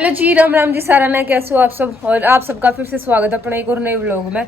Hello जी, राम राम जी सारा ने, कैसे हो आप सब। और आप सबका फिर से स्वागत है अपने एक और नए व्लॉग में।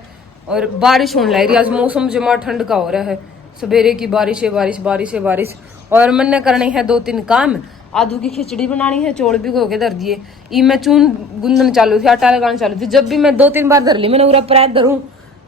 और बारिश होने लग रही है, आज मौसम जमा ठंड का हो रहा है। सवेरे की बारिश है, बारिश बारिश है बारिश। और मैंने करनी है 2-3 काम। आलू की खिचड़ी बनानी है, चौल भिगो के धर दिए। ई मैं चून गुंदन चालू थी, आटा लगाना चालू थी। जब भी मैं 2-3 बार धर ली मैंने उरा पैर धरूं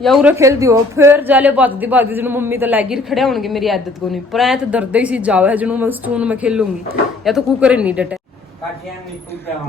या उरा खेल दी हो, फिर जाले भागती जिन्हों मम्मी तो लैगी खड़े होंगे। मेरी आदत को नहीं प्राय तो दर्द ही सी जाओ है जिन्हों मैं उस चून में खेल लूंगी या तो कुकर नहीं डटे।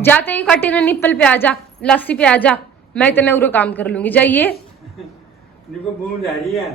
जाते ही कटी ने निप्पल पे आ जा, लस्सी पे आ जा, मैं इतने उरो काम कर लूंगी। जाइए बूंद आ रही है।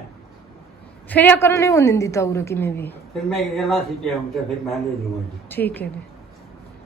फिर या करो नहीं वो निंदी था उरो की मैं भी। फिर मैं लस्सी पे आऊंगा, फिर मैं ले लूंगा। ठीक है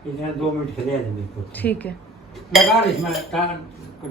इतना 2 मिनट खड़े हैं मेरे को। ठीक है। लगा इसमें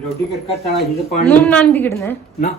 रोटी कर चढ़ा इसे पानी नून नान बिगड़ना है ना,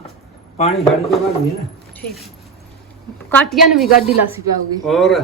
पानी साड़ी के बाद ना। ठीक है। काटिया ने भी गाड़ी लस्सी पे आओगी और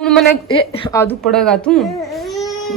मैंने आदू पड़ेगा तू।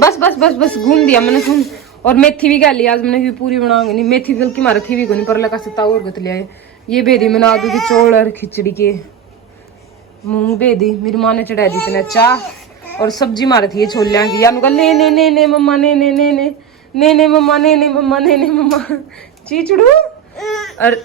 बस बस बस बस गूंद दिया मैंने सुन। और मेथी भी गाली आज मैंने भी पूरी बनाऊंगी। नहीं मेथी बल्कि मारा थी भी को नहीं पर लगा सकता और गत लिया। ये बेदी मैंने आदू की चौल और खिचड़ी के मूंग बेदी। मेरी माँ ने चढ़ा दी इतना चाह और सब्जी मारी थी ये छोलिया की। यानू का ने ने मम्मा ने मम्मा ने मम्मा ने मम्मा चीचड़ू। और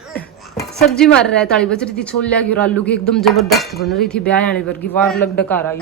सब्जी मार रहा है, ताली बज रही थी छोलिया की और आलू की, एकदम जबरदस्त बन रही थी। ब्याह आने पर की वार लग डकार आई।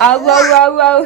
आओ आओ आओ आओ।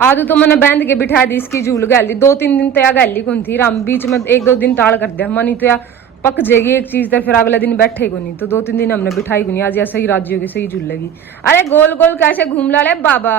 आदू तो मैंने बैंड के बिठा दी, इसकी झूल गैली 2-3 दिन तया गैली कौन थी राम। बीच में 1-2 दिन टाल कर दिया मनी तो या पक जाएगी एक चीज तो फिर अगले दिन बैठे को नहीं। तो 2-3 दिन हमने बिठाई को नहीं। आज या सही राज्य होगी, सही झूल लगी। अरे गोल गोल कैसे घूम ला ले बाबा।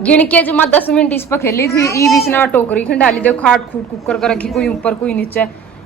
गिन के जमा 10 मिनट इस पर खेली थी। ई भी इसने टोकरी खंडाली दे, खाट खूट कुकर कर रखी, कोई ऊपर कोई नीचे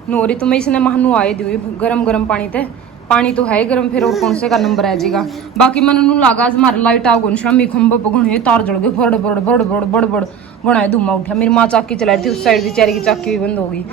नोरी। तो मैं इसने महनू आए दी गरम गरम पानी थे। पानी तो है गरम, फिर और कौन से का नंबर आ जाएगा। बाकी मैंने नू लगा हमारे लाइट आओ गुन शामी खंबे पगुणे तार जल गए बड़ बड़ बड़ बड़ बड़ बड़ गुणाए धुआं उठा। मेरी माँ चाकी चला रही थी उस साइड, बेचारी की चाकी भी बंद हो गई।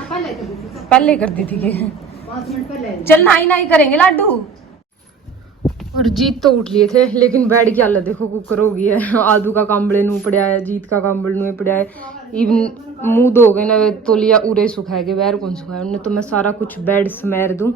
पहले कर दी थी कि चल नाई नाई करेंगे लाडू। और जीत तो उठ लिए थे लेकिन बेड की हालत देखो कुकर हो गई है। आदू का कांबड़े नू पड़ा है, जीत का कांबड़ नू पड़ा है। इवन मुंह धो गए ना तो लिया उरे सुखाए गए, वैर कौन सुखाए उन्हें। तो मैं सारा कुछ बेड समेर दूं।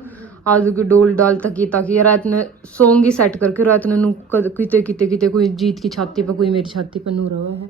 आदू की डोल डाल तकी ताकि रात ने सोंगी सेट करके रात ने किते किते किते कोई जीत की छाती पर कोई मेरी छाती पर नू रहा है।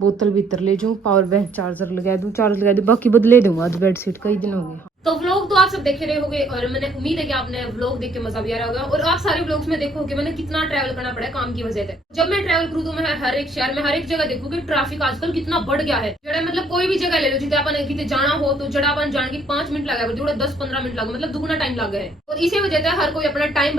बोतल भीतर ले जाऊं, पावर बैंक चार्ज लगा दूं, बाकी बदले दूंगा। आज बेडशीट कई दिन हो गए। तो व्लॉग तो आप सब देखे रहे होंगे और मैंने उम्मीद है कि आपने व्लॉग देख के मजा भी आ रहा होगा। और आप सारे व्लॉग्स में देखो कि मैंने कितना ट्रैवल करना पड़ा काम की वजह से। जब मैं ट्रैवल करूँ तो मैं हर एक शहर में हर एक जगह देखूँ कि ट्रैफिक आजकल कितना बढ़ गया है। मतलब कोई भी जगह ले लो जिसे अपन कितने जाना हो तो जड़ा अपन जाने की 5 मिनट लगा, जो 10-15 मिनट लगा, मतलब दुगना टाइम लग गया है। और इसी वजह से हर कोई अपना टाइम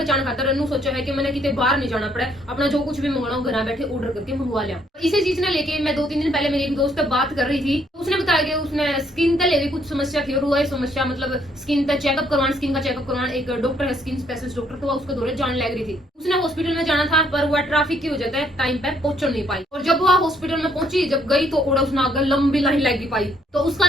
बचाने खातर अनु सोचा है कि मैंने कितने बाहर नहीं जाना पड़ा, अपना जो कुछ भी मंगवाना हो घर बैठे ऑर्डर करके मंगवा लिया। इसी चीज ने लेके मैं 2-3 दिन पहले मेरी एक दोस्त से बात कर रही थी। तो उसने बताया कि उसने स्किन तक लेके कुछ समस्या थी और वो समस्या मतलब स्किन चेकअप करवाना, स्किन का चेकअप करवाना। एक डॉक्टर है स्किन स्पेशलिस्ट डॉक्टर, तो उसके दौरे जान लग रही थी। उसने हॉस्पिटल में जाना था पर वह ट्रैफिक की वजह से टाइम पे पहुंच नहीं पाई। और जब वह हॉस्पिटल में पहुंची, जब गई तो उसने आगे लंबी लाइन लगी पाई, तो उसका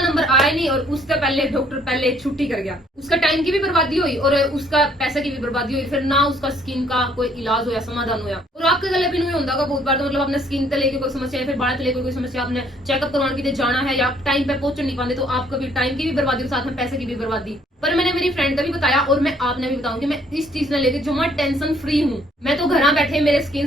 नंबर आया नहीं और उससे पहले डॉक्टर पहले छुट्टी कर गया। उसका टाइम की भी बर्बादी हुई और उसका पैसे की भी बर्बादी हुई। फिर ना उसका स्किन का कोई इलाज होया, समाधान होया। और आपके गले भी नहीं होता बहुत बार, तो मतलब अपने स्किन से लेके कोई समस्या है, फिर बाल से लेकर कोई समस्या, आपने चेकअप करवाने के लिए जाना है या टाइम पे पहुंच नहीं पाते, तो आपका भी टाइम की भी बर्बादी और साथ में पैसे की भी बर्बादी। पर मैंने मेरी फ्रेंड का भी बताया और मैं आपने भी बताऊं कि मैं इस चीज ने लेकर जो मैं टेंशन फ्री हूँ। मैं तो घर बैठे मेरे स्किन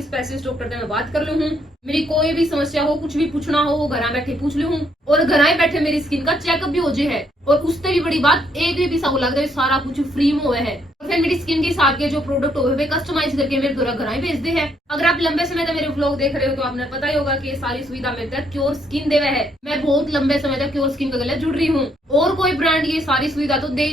स्पेशलिस्ट डॉक्टर से मैं बात कर लू हूँ। मेरी कोई भी समस्या हो, कुछ भी पूछना हो, वो घर बैठे पूछ लू हूँ। और घर बैठे मेरी स्किन का चेकअप भी हो जाए है। और उससे भी बड़ी बात, एक भी पैसा लगता है, सारा कुछ फ्री में हुआ है। और फिर मेरी स्किन के हिसाब के जो प्रोडक्ट हुए वे कस्टमाइज करके मेरे द्वारा घर भेजते हैं। अगर आप लंबे समय तक मेरे व्लॉग देख रहे हो तो आपने पता ही होगा कि ये सारी सुविधा मेरे तक क्योर स्किन देवे है। मैं बहुत लंबे समय तक क्योर स्किन के गले जुड़ रही हूँ और कोई ब्रांड ये सारी सुविधा तो दे ही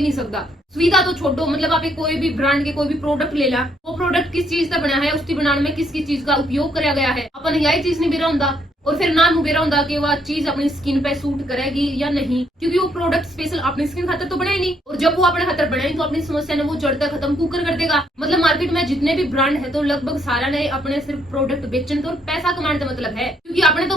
नहीं सकता। सुविधा तो छोड़ो, मतलब आप कोई भी ब्रांड के कोई भी प्रोडक्ट ले ला, वो प्रोडक्ट किस चीज से बना है, उसकी बनाने में किस चीज का उपयोग कराया गया है, अपन यही चीज नहीं बेरा होता। और फिर ना मुबेरा होता कि वह चीज अपनी स्किन पे सूट करेगी या नहीं, क्योंकि वो प्रोडक्ट स्पेशल अपनी स्किन खातर तो बने नहीं। और जब वो अपने खातर बने तो अपनी समस्या ने वो जड़ तक खत्म कुकर कर देगा। मतलब मार्केट में जितने भी ब्रांड है तो लगभग सारा ने अपने सिर्फ प्रोडक्ट बेचने और पैसा कमाने का मतलब है, क्योंकि अपने तो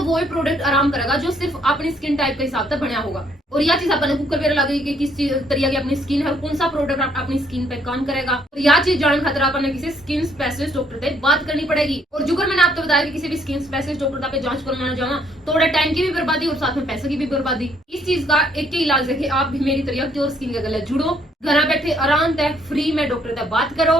वो ही प्रोडक्ट आराम करेगा जो सिर्फ अपनी स्किन टाइप के हिसाब से बना होगा। और यह चीज अपने कुकर पे लगेगी कि किस तरीके की अपनी स्किन है और कौन सा प्रोडक्ट अपनी स्किन पे काम करेगा। और यह चीज जानने खातिर अपने किसी स्किन स्पेशलिस्ट डॉक्टर से बात करनी पड़ेगी। और जुगर मैंने आपको बताया कि किसी भी स्किन स्पेशलिस्ट डॉक्टर पे जांच करवाना जावा तो टाइम की भी बर्बादी और साथ में पैसे की भी बर्बादी। इस चीज का एक ही इलाज है कि आप भी मेरी तरह क्योर स्किन के गले जुड़ो घर बैठे आराम तय फ्री में डॉक्टर तक बात करो,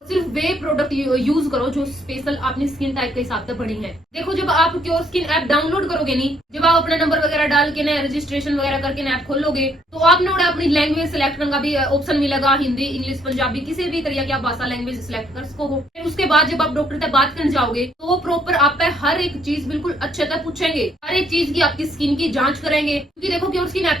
सिर्फ वे प्रोडक्ट यूज करो जो स्पेशल अपनी स्किन टाइप के हिसाब से बनी है। देखो जब आप क्योर स्किन ऐप डाउनलोड करोगे नी, जब आप अपना नंबर वगैरह डाल के ना रजिस्ट्रेशन वगैरह करके ना ऐप खोलोगे तो आपने अपनी लैंग्वेज सिलेक्ट करने का भी ऑप्शन मिलेगा, हिंदी, इंग्लिश, पंजाबी, किसी भी तरह की आप भाषा लैंग्वेज सिलेक्ट कर सको। फिर उसके बाद जब आप डॉक्टर तक बात करने जाओगे तो वो प्रॉपर आप पे हर एक चीज बिल्कुल अच्छे तक पूछेंगे, हर एक चीज की आपकी स्किन की जांच करेंगे, क्योंकि देखो क्योर स्किन ऐप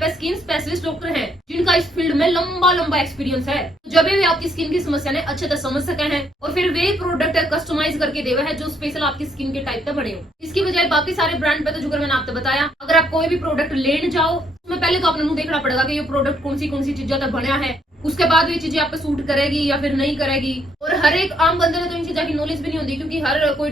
पे स्किन स्पेशलिस्ट डॉक्टर हैं जिनका इस फील्ड में लंबा एक्सपीरियंस है। जब भी आपकी स्किन की समस्या ने अच्छे तक समझ सके हैं और फिर वे प्रोडक्ट कस्टमाइज करके देवे है जो स्पेशल आपकी स्किन के टाइप का बने हो। इसकी बजाय बाकी सारे ब्रांड पे तो जो मैंने आपको बताया, अगर आप कोई भी प्रोडक्ट लेने जाओ उसमें पहले तो आपने देखना पड़ेगा कि ये प्रोडक्ट कौन सी चीजों तक बना है, उसके बाद ये चीजें आप पे सूट करेगी या फिर नहीं करेगी। और हर एक आम बंदे ने तो इन चीजों की नॉलेज भी नहीं होती, क्योंकि हर कोई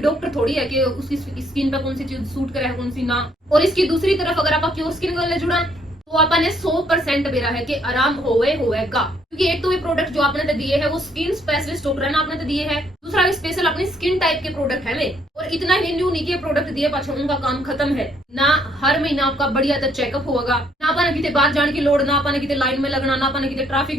डॉक्टर थोड़ी है कि उसकी स्किन पे कौन सी चीज सूट करे कौन सी ना। और इसकी दूसरी तरफ अगर आप क्योर स्किन वाले जुड़ा तो आपने 100% बेरा है कि आराम होएगा, क्योंकि एक तो ये प्रोडक्ट जो आपने दिए है वो स्किन स्पेशलिस्ट डॉक्टर है ना आपने दिए है, दूसरा भी स्पेशल अपनी स्किन टाइप के प्रोडक्ट है वे। और इतना ही न्यू नहीं कि प्रोडक्ट दिए पाछे उनका काम खत्म है ना। हर महीना आपका बढ़िया तक चेकअप होगा, ना आपने कितने बाहर जाने की लोड़, ना आपने कितने लाइन में लगना, ना आपने कितने ट्रैफिक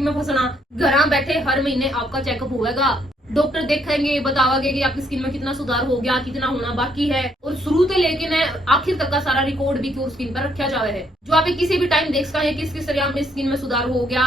में फंसना, घर बैठे हर महीने आपका चेकअप होगा। डॉक्टर देखेंगे, बताओगे कि आपकी स्किन में कितना सुधार हो गया, कितना होना बाकी है, और शुरू से लेके न आखिर तक का सारा रिकॉर्ड भी क्योर स्किन पर रखा जावे है, जो आप किसी भी टाइम देख सका है किस किस तरह अपनी स्किन में सुधार हो गया,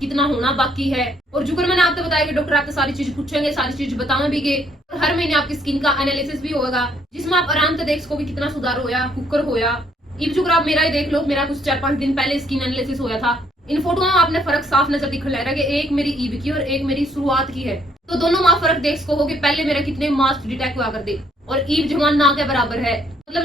कितना होना बाकी है। और जो मैंने आपको बताया कि डॉक्टर आपसे सारी चीज पूछेंगे, सारी चीज बतावे भी गे, और हर महीने आपकी स्किन का एनालिसिस भी होगा जिसमें आप आराम से देख सको कि कितना सुधार होया, कुकर होया। इब जो आप मेरा ही देख लो, मेरा कुछ 4-5 दिन पहले स्किन एनालिसिस होया था। इन फोटो में आपने फर्क साफ नजर दिख रहा है कि एक मेरी ईब की और एक मेरी शुरुआत की है, तो दोनों में फर्क देख सको कि पहले मेरे कितने मास्क डिटेक्ट हुआ करते और ईब जवान ना के बराबर है। मतलब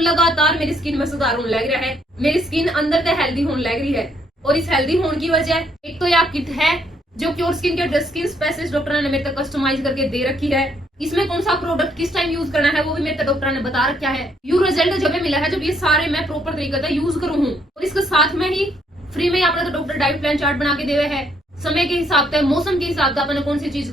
लगातार मेरी स्किन में सुधार होने लग रहा है, मेरी स्किन अंदर से हेल्दी होने लग रही है। और इस हेल्दी होने की वजह एक तो यह किट है जो क्योर स्किन के स्किन स्पेशलिस्ट डॉक्टर ने मेरे तक कस्टमाइज करके दे रखी है। इसमें कौन सा प्रोडक्ट किस टाइम यूज करना है वो भी मेरे तक डॉक्टर ने बता रखा है। यू रिजल्ट जब मिला है जब ये सारे मैं प्रॉपर तरीके से यूज करूँ हूँ। और इसके साथ में ही फ्री में आपने तो डॉक्टर डाइट प्लान चार्ट बना के देवे है, समय के हिसाब से, मौसम के हिसाब से आपने कौन सी चीज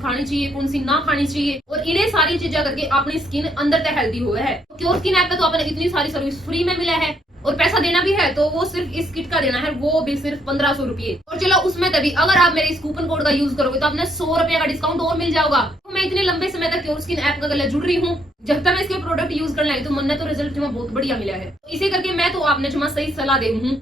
खानी चाहिए, कौन सी ना खानी चाहिए, और इन्हें सारी चीजें करके अपनी स्किन अंदर तक हेल्दी हुआ है। तो क्योर स्किन ऐप पे तो आपने इतनी सारी सर्विस फ्री में मिला है, और पैसा देना भी है तो वो सिर्फ इस किट का देना है, वो भी सिर्फ 1500 रुपये। और चलो उसमें तभी अगर आप मेरे इस कूपन कोड का यूज करोगे तो आपने 100 रुपए का डिस्काउंट और मिल जाएगा। तो मैं इतने लंबे समय तक क्योर स्किन ऐप का गले जुड़ रही हूँ, जब तक मैं इसके प्रोडक्ट यूज करने लगी तो मन तो रिजल्ट जमा बहुत बढ़िया मिला है। तो इसे करके मैं तो आपने जमा सही सलाह दे हूँ,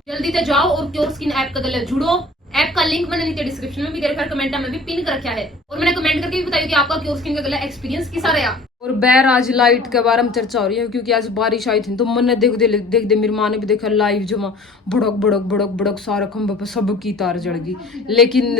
जल्दी से जाओ और क्योर स्किन ऐप का गले जुड़ो। ऐप का लिंक मैंने नीचे डिस्क्रिप्शन में भी दे रखा है, कमेंट में भी पिन कर रखा है, और मैंने कमेंट करके भी बताया कि आपका क्योर स्किन का गला एक्सपीरियंस कैसा रहा। और बैर आज लाइट के बारे में चर्चा हो रही है, क्योंकि आज बारिश आई थी तो मैंने देख दे मेरी माँ ने भी देखा लाइव जमा बड़क सारा खंभे पर सबकी तार जल गई। लेकिन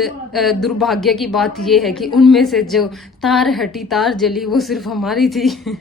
दुर्भाग्य की बात यह है कि उनमें से जो तार हटी, तार जली, वो सिर्फ हमारी थी।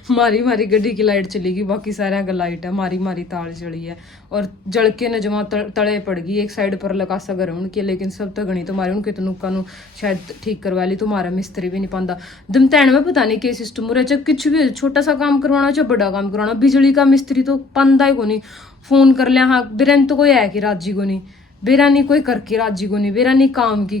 मारी गड्डी की लाइट चली गई, बाकी सारे का लाइट है, मारी तार जली है। और जल के न जमा तड़े पड़ गई, एक साइड पर लगा सगर उनके, लेकिन सब तक गणी तुम्हारे उनके तो नुक्का शायद ठीक करवा ली, तुम्हारा मिस्त्री भी नहीं पाता। दमतैन में पता नहीं के सिस्टम चाहे कुछ भी, छोटा सा काम करवाना चाहे बड़ा काम करवाना, बिजली का मिस्त्री तो पांदा ही को नहीं। फोन कर लिया, हाँ बेरन तो कोई है कि राजी को नहीं, बेरा नहीं कोई करके राजी को नहीं, बेरा नहीं काम की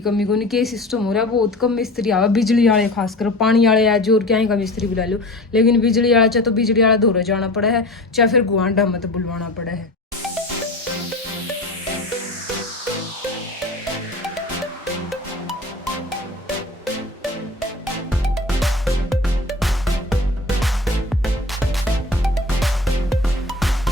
कमी को नहीं। के सिस्टम हो रहा है, बहुत कम मिस्त्री आवा, बिजली वाले खासकर, पानी वाले है जोर क्या ही का मिस्त्री बुला लो, लेकिन बिजली वाला चाहे तो बिजली वाला दौरे जाना पड़ा है, चाहे फिर गुआंढा मत बुलवाना पड़ा है।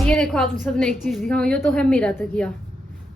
ये देखो आप सबने एक चीज दिखाऊं, ये तो है मेरा तकिया,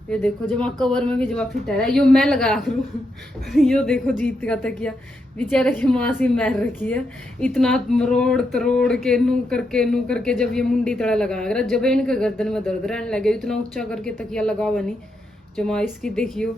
ये देखो जमा कवर में भी जमा फिट है, यो मैं लगाया करूँ। यो देखो जीत का तकिया, बेचारे की माँ सी मैर रखी है, इतना मरोड़ तरोड़ के नू करके जब ये मुंडी तड़ा लगाया अगर जब इनके गर्दन में दर्द रहने लगे, इतना ऊंचा करके तकिया लगा हुआ नहीं। जमा इसकी देखियो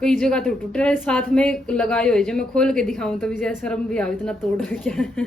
कई जगह तो टूट रहा है, साथ में लगाए हुए, जब मैं खोल के दिखाऊं तो भी जैसे शर्म भी आ, इतना तोड़ रखा है।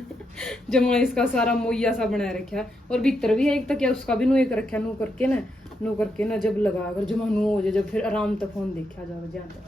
जमा इसका सारा मोइया सा बना रखा है, और भीतर भी है एक तकिया, उसका भी नू एक रखा, नू करके ना जब लगा अगर जमा नू हो जाए, जब फिर आराम तक फोन देखा जाओ। ज्यादा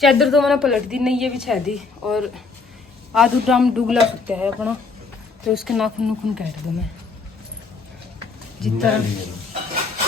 चादर तो मैंने पलट दी, नहीं ये बिछा दी, और आधू ड्राम डुगला सकता है अपना, तो उसके नाखून काट दो मैं जितना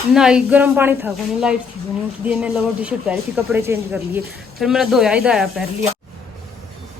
नहीं। गर्म पानी था कोई, लाइट थी कोई, उठ दिए मैं लोअर टी शर्ट पहनी थी, कपड़े चेंज कर लिए, फिर मैंने धोया ही दाया पहन लिया।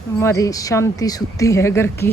हमारी शांति सुती है घर की,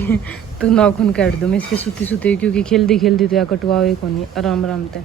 तो नाखून काट दो मैं इसके सूती सूती, क्योंकि खेलती तो या कटवावे को नहीं, आराम आराम से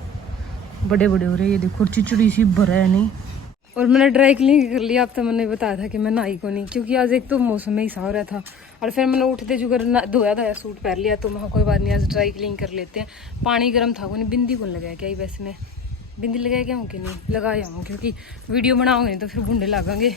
बड़े बड़े हो रहे। ये देखो चिचड़ी सी भरा है नहीं। और मैंने ड्राई क्लीनिंग कर लिया। अब तो मैंने बताया था कि मैं नहाई को नहीं, क्योंकि आज एक तो मौसम में ही सा हो रहा था, और फिर मैंने उठते जो धोया धाया सूट पहन लिया, तो मैं कोई बात नहीं आज ड्राई क्लीन कर लेते हैं। पानी गर्म था को नहीं, बिंदी कौन लगाया क्या वैसे मैं बिंदी लगाया क्या हूँ कि नहीं लगाया हूँ, क्योंकि वीडियो बनाओगे नहीं तो फिर बुंडे लागेंगे।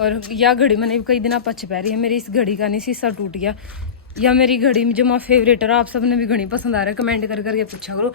और या घड़ी मैंने कई दिन पच पै रही है, मेरी इस घड़ी का नहीं शीशा टूट गया, या मेरी घड़ी जो मेरा फेवरेट है, आप सबने भी घड़ी पसंद आ रहा है कमेंट करके पूछा करो।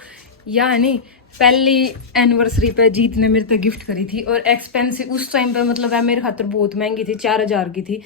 या है नहीं पहली एनिवर्सरी पे जीत ने मेरे तक गिफ्ट करी थी, और एक्सपेंसिव उस टाइम पे मतलब है मेरे खातर बहुत महंगी थी, 4000 की थी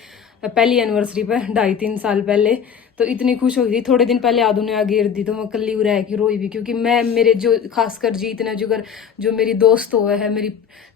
पहली एनिवर्सरी पे 2.5-3 साल पहले। तो इतनी खुश हो गई थी। थोड़े दिन पहले आदू ने आगे दी तो मैं कल्ली रह के रोई भी, क्योंकि मैं मेरे जो खासकर जीत ने जो मेरी दोस्त हुआ है, मेरी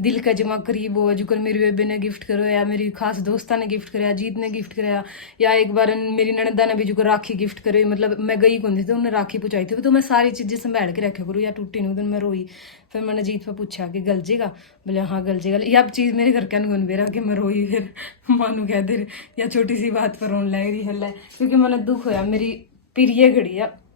दिल का जमा करीब हुआ, जो मेरी बेबे ने गिफ्ट करो, या मेरी खास दोस्ता ने गिफ्ट कराया, जीत ने गिफ्ट कराया, या एक बार मेरी ननदा ने भी जो राखी गिफ्ट करे, मतलब मैं गई कौन थी तो उन्हें राखी पहुंचाई थी। तो मैं सारी चीजें संभाल के रखा करूँ, या टूटी नहीं दिन मैं रोई। फिर मैंने जीत पे पूछा कि गल जेगा, बोले हाँ गल जेगा। यह चीज़ मेरे घर के अनगुन बेरा कि मैं रोई, फिर मानू कह दे या छोटी सी बात पर रोने लग रही है, क्योंकि मैंने दुख होया। मेरी प्रिय घड़ी है,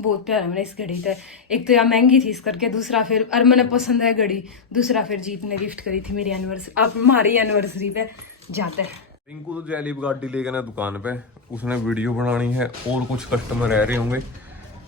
बहुत प्यारा मैंने इस घड़ी था। एक तो यार महंगी थी इस करके, दूसरा फिर और मैंने पसंद है घड़ी, दूसरा फिर जीत ने गिफ्ट करी थी मेरी एनिवर्सरी, अब हमारी एनिवर्सरी पे जाता है। रिंकू तो जैली गाड़ी ले गया ना दुकान पे, उसने वीडियो बनानी है और कुछ कस्टमर रह रहे होंगे,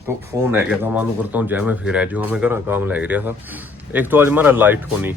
तो फोन है था मानू करता हूँ जय मैं फिर है जो हमें घर काम लग रहा था। एक तो आज हमारा लाइट को नहीं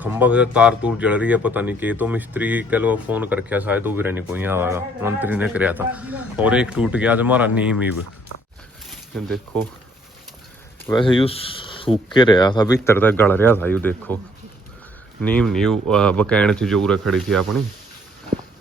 खंबा के तार तूर जल रही है, पता नहीं कि तो मिस्त्री कह लो फोन कर रखा शायद, वो भी नहीं कोई आएगा, मंत्री ने कराया था। और एक टूट गया आज हमारा नीम ईब, देखो वैसे यू सूख के रहा था, भीतर तक गल रहा था। यू देखो नीम नीव बकैन थी जो उरे खड़ी थी अपनी,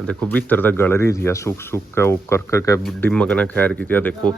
देखो भीतर तक गल रही थी, सूख सूख के वो कर करके डिमक ने खैर की थी। देखो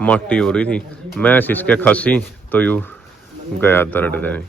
माटी हो रही थी, मैं सिसके खसी तो यू गया दरड़ देने।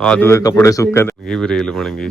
आदू के कपड़े सूखे भी रेल बन गई,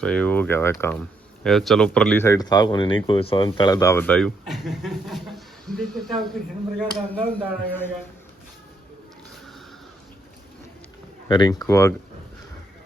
तो ये हो गया है काम। ये चलो परली साइड था कोई नहीं, कोई तला दावदा यू रिंकू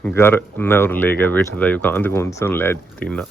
घर नौर ले गए बैठा यू कांध कूंद सुन ले तीना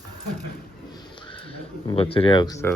बच रहा उससे।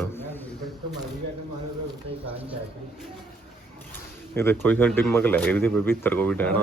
ये देखो इसे टिमक लग रही थी भीतर को भी डहना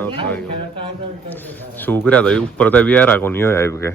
सूख रहा था, ऊपर तो भी हरा को नहीं होया,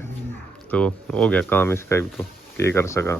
तो हो गया काम इसका भी, तो क्या कर सका।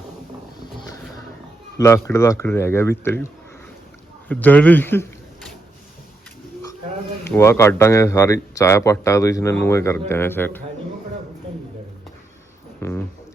लाकड़ रह गया भीतर जड़ी वह काटांगे सारी चाय पाटा, तो इसने नुए कर दिया सेट।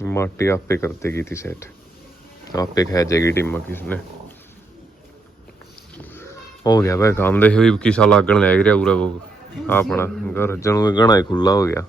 माटी आपे कर देगी थी सेट, आपे खा जाएगी टिमक इसने। हो गया भाई काम, देखो भी किसा लागन लग रहा पूरा वो अपना घर जनू घना ही खुला हो गया,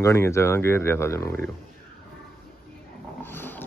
घनी जगह घेर रहा था जनू भाई।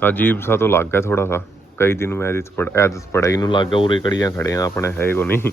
अजीब सा तो लग गया थोड़ा सा, कई दिन में आदत पड़ाई नू लग गया, उरे कड़ियां खड़े हैं अपने है को नहीं।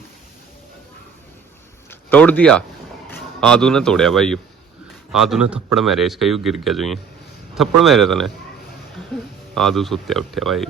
तोड़ दिया आदू ने, तोड़िया भाई आदू ने थप्पड़ मारे इसका, यू गिर गया जो ये थप्पड़ मारे तने। आदू सुत्या उठ्या भाई।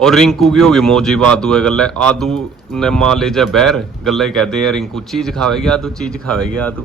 और रिंकू की होगी मौजी आदू है गल, आदू ने मां ले जा बहर गल कहते हैं रिंकू चीज खावेगी आदू, चीज खावेगी आदू,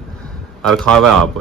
और खावे आप।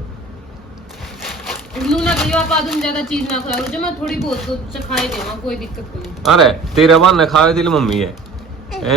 आप आदू ज्यादा चीज ना खाओ, जो मैं थोड़ी बहुत तो चखाए देवा, कोई दिक्कत नहीं। अरे तेरा बहाने खावे दिल मम्मी है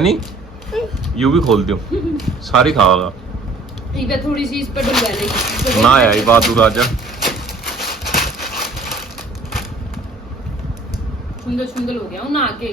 नहीं, यू भी खोल दियो सारी खावागा। ठीक है थोड़ी सी इस पर डुबा लेगी ना आई बादू राजा सुंदर हो गया हूं नहा के,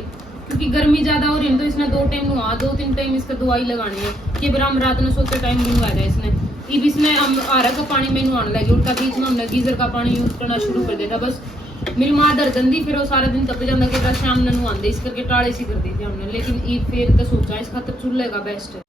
क्योंकि गर्मी ज्यादा हो रही है, तो इसने 2 टाइम नहा, 2-3 टाइम इसका दवाई लगानी है कि बराम रात में सोते टाइम नहाया था इसने। इब इसने आरा का पानी में नहाने लगी, उल्टा बीच में हमने गीजर का पानी यूज करना शुरू कर दिया था। बस मेरी मां दर्दन दी, फिर वो सारा दिन तप जाता कि शाम ने नहाते, इस करके टाले सी कर दी थी हमने। लेकिन ईद फिर तो सोचा इस खातर चूल्हे का बेस्ट है।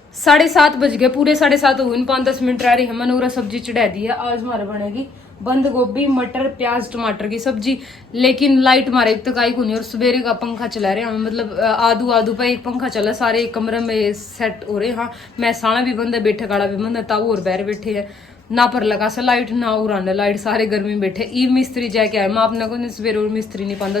7:30 बज गए, पूरे 7:30 हो गए, 5-10 मिनट रह रही है। मैंने पूरा सब्जी चढ़ा दी है। आज हमारा बनेगी बंद गोभी मटर प्याज टमाटर की सब्जी, लेकिन लाइट हमारे तक आई को नहीं, और सवेरे का पंखा चला रहे हैं, मतलब आदू पे एक पंखा चला, सारे कमरे में सेट हो रहे हैं। हाँ मैं साना भी बंद है, बैठे काड़ा भी बंद है, ताऊ और बैर बैठे है, ना पर लगा सा लाइट ना उड़ाने लाइट, सारे गर्मी में बैठे। ईब मिस्त्री जाके आए, मैं अपने को सवेरे मिस्त्री नहीं पाता,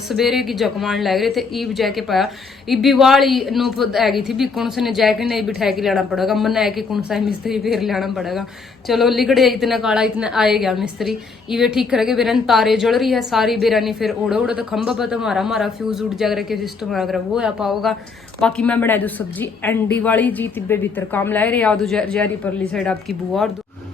सवेरे की जकमान लग रहे थे, ईब जाके पाया। ईब भी वाली नो गई थी भी कौन से ने जाके नहीं बिठा के लाना पड़ेगा, मना के कौन सा मिस्त्री फिर लाना पड़ेगा। चलो लिगड़े इतना काला इतना आए गया मिस्त्री, इवे ठीक करके बेरन तारे जल रही है सारी बेरानी, फिर उड़े उड़े तो खंबा पर तो हमारा फ्यूज उड़ जाएगा के सिस्टम अगर वो आ पाओगा। बाकी मैं बना दूँ सब्जी एंडी वाली जी, तिब्बे भीतर काम लाए रे याद जारी परली साइड आपकी बुआ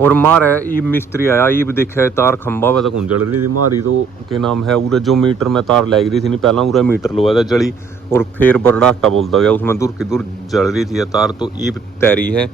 और मार है ईब मिस्त्री आया, ईब देखा तार खंबा पे तक जल रही थी मारी, तो क्या नाम है उरे जो मीटर में तार लग रही थी नहीं पहला उरे मीटर लोया था जली, और फिर बरडाटा बोलता गया उसमें दूर की दूर जल रही थी तार, तो ईब तैरी है।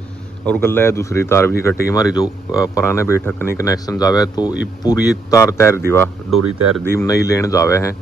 और गला है दूसरी तार भी कटी हमारी जो पुराने बैठक नहीं कनेक्शन जावे, तो ये पूरी तार तैर दी वाह डोरी तैर दी नई लेन जावे है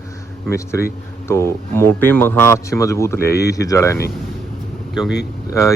मिस्त्री, तो मोटी हाँ अच्छी मजबूत ले आई इसी जड़े नहीं, क्योंकि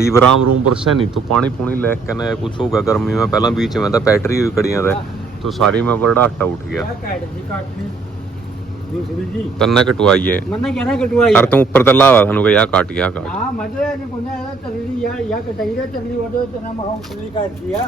ये राम रूम बरसे नहीं तो पानी पुनी ले कहना कुछ होगा गर्मी में, पहला बीच में था बैटरी हुई कड़ियां था तो सारी में बड़ा आटा उठ गया। दूसरी जी तन्ना कटवाई है मैंने कहना कटवाई अरे तुम ऊपर तला हुआ थानू या काट गया काट हां मजे ने कोने चलनी या कटाई रे चलनी वो तना महा उठली काट दिया।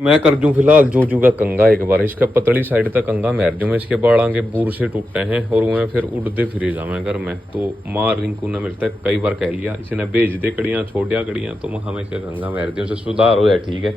मैं कर दूं फिलहाल जोजू का कंगा एक बार, इसका पतली साइड तक कंगा मार दूं मैं, इसके बाल आगे बूर से टूटे हैं और मैं फिर उड़ते फिरे जावे घर में, तो मार रिंकू ने मिलता है कई बार कह लिया इसने भेज दे कड़ियां छोड़िया कड़ियां, तो मैं इसका कंगा मार दूं उसे सुधार हो जाए ठीक है,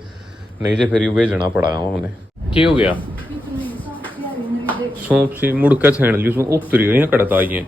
नहीं जो फिर भेजना पड़ा हमने। क्या हो गया सौंप सी मुड़ के छेड़ ली उसमें उतरी हुई कड़ता आई है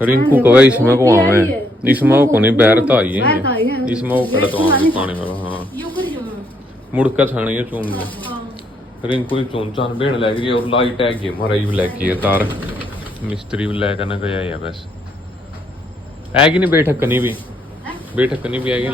रिंकू कवे इसमें को आवे इसमें को नहीं बैरता आई है इसमें वो कड़ता पानी में हाँ मुड़ के छाने ये चून में रिंकू ही चून चान बेण लग रही है और लाइट है गई हमारा ही लग गई है तार मिस्त्री भी लेकर ना गया है बस है कि नहीं बैठक कनी भी बैठक कनी भी आएगी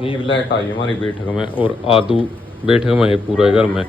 लाइट आई हमारी बैठक में, और आदू बैठक में है पूरे घर में,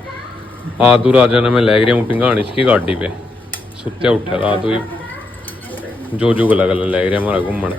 आदू राजा ने मैं लग रही हूँ पिंगानी की गाड़ी पे सुत्या उठा था आदू ही जो जो गला गला लग रहा हमारा घूमन,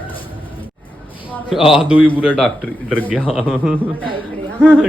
आदू ही पूरा डॉक्टर डर गया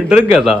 डर गया था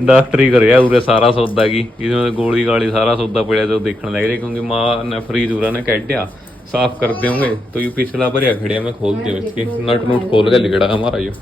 डॉक्टर ही कर पूरे सारा सौदा की इसमें गोली गाली सारा सौदा पड़ा जो देखने लग रहा क्योंकि माँ ने फ्रीज उरा ने कटिया साफ कर देंगे तो ये पिछला भरिया खड़िया मैं खोल दूँ इसकी नट नुट खोल के लिगड़ा हमारा यो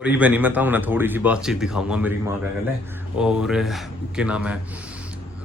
और ये नहीं मैं तुमने थोड़ी सी बातचीत दिखाऊंगा मेरी माँ का गल है, और क्या नाम है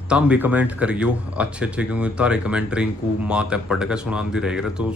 तुम भी कमेंट करियो अच्छे अच्छे क्योंकि तारे कमेंट रिंकू माँ तक पढ़ के सुना दी रहे तो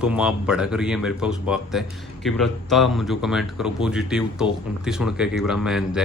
तो माँ बड़ा करिए मेरे पास उस बात है कि बरा तुम जो कमेंट करो पॉजिटिव तो उनकी सुन के कि बरा मैं दे,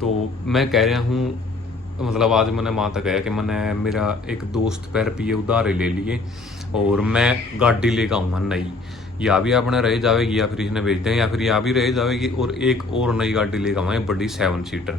तो मैं कह रहा हूँ मतलब आज मैंने माँ तक कहा कि मैंने मेरा एक दोस्त पे रुपये उधारे ले लिए और मैं गाड़ी लेकर आऊँगा नई, या भी अपने रह जाएगी या फिर इसने बेच दें या फिर या भी रह जाएगी, और एक और नई गाड़ी लेकर आऊँगा बड़ी 7 सीटर,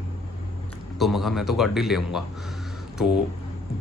तो मैं तो गाड़ी ले आऊँगा। तो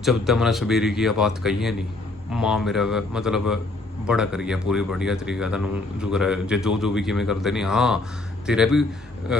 जब तक मैंने सवेरे की बात कही है नहीं माँ मेरा मतलब बड़ा कर गया पूरी बढ़िया तरीका तेन जो जो भी किमें करते नहीं हाँ तेरे भी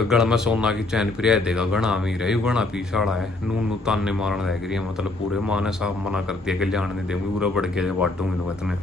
गल में सोना की चैन फिर देगा गणा अमीर है गणा पीछा वाला है नू ताने मारन लग रही है, मतलब पूरे माँ ने साफ मना कर दिया कि लियान नहीं देंगी पूरा बढ़ गया जब बाटूंगी नु इतने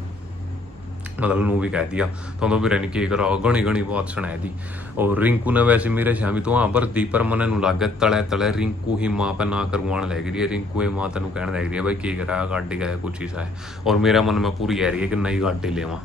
मतलब नू भी कह दिया तो भी रहनी के कराओ घनी घनी बात सुना दी। और रिंकू ने वैसे मेरे शामी तो हाँ भर दी पर मन नू लग गया तले तले रिंकू ही माँ पे ना करवाने लग रही है, रिंकू ही माँ तेन कहने लग रही है भाई के करा गाड़ी का कुछ ही सा है, और मेरा मन में पूरी आ रही है कि नई गाड़ी लेवा,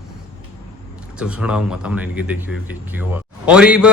तो सुनाऊंगा तुमने इनकी देखी हुई हुआ। और अब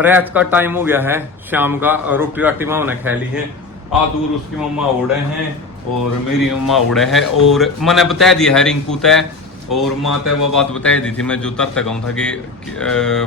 रात का टाइम हो गया है शाम का, रोटी राटी माँ ने खा ली है, आदूर उसकी मम्मा उड़े हैं और मेरी मम्मा उड़े हैं, और मैंने बता दिया है रिंकू तय और माँ तय वो बात बता दी थी मैं जो तब तक था कि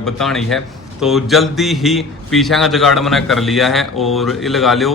बतानी है, तो जल्दी ही पीछे का जुगाड़ मैंने कर लिया है, और ये लगा लो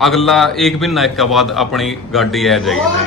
अगला एक महीना के बाद अपनी गाड़ी आ जाएगी।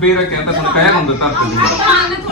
बेरा कहता सुन कह रहा तक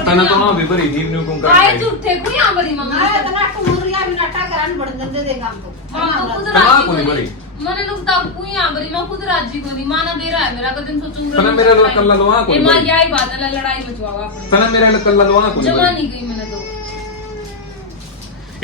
तने तो ना भी भरी ही न्यू को कर झूठे को यहां बड़ी मंगा तना टूरिया भी नाटा करान बड़ दंदे दे काम तो हां खुद राजी मैंने लोग तब को यहां बड़ी मैं खुद राजी को नहीं माना बेरा है मेरा कदम सोचूंगा तने मेरे लो कल्ला लवा को मां यही बात है लड़ाई मचवावा अपने तने मेरे लो कल्ला लवा को जमा नहीं गई मैंने तो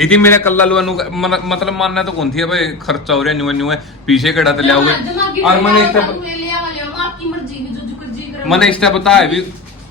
इदी मेरे कल्ला लवा मतलब मानना तो कौन थी भाई खर्चा हो रहा न्यू है पीछे कड़ा तो ले आओगे, और मैंने इससे आपकी मर्जी जो कर जी कर मैंने इससे बताया भी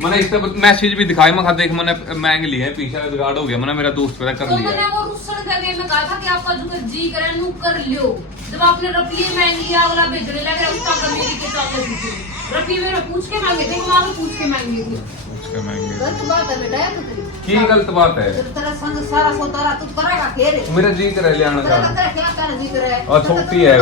मैंने इस पे मैसेज भी दिखाए, मैं देख मैंने महंग लिए हैं, पीछे रिगार्ड हो गया, मैंने मेरा दोस्त पता कर तो लिया मैंने है। वो रुस्सण का वे में कहा था कि आपका जो जी करे नु कर लियो। जब आपने रुपये मांग लिया, अगला भेजने लगे उसका कमी के चावल दीजिए। रुपये मेरे पूछ के मांगे थे, मां पूछ के मांगी थी। उसके महंगे गलत बात है बेटा, ये तो तेरी की गलत बात है। तेरा संग सारा सोतारा तू करेगा खेल मेरा जी करे ले आने तेरा का। तेरा क्या करना जी करे। और छोटी है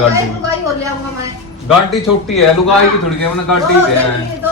गाड़ी। लुगाई हो ले आऊंगा मैं। गाड़ी छोटी है, लुगाई की थोड़ी है, मैंने गाड़ी दो है।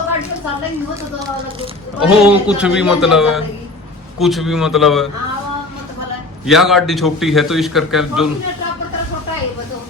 गाड़ी तो चल लेंगी वो तो दो अलग। ओहो कुछ भी मतलब है, कुछ भी मतलब है। हां मत भला। या गाड़ी छोटी है तो इस करके जो छोटा है वो तो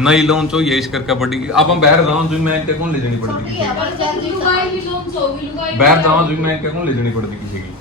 नई लोन चाहिए इस करके बड़ी। अब हम बाहर जाऊं जो मैं क्या कौन ले जानी छोटी पड़ती है बड़ी जल्दी लुगाई भी लोन सो भी लुगाई। बाहर जाऊं जो मैं क्या कौन ले जानी पड़ती किसी की।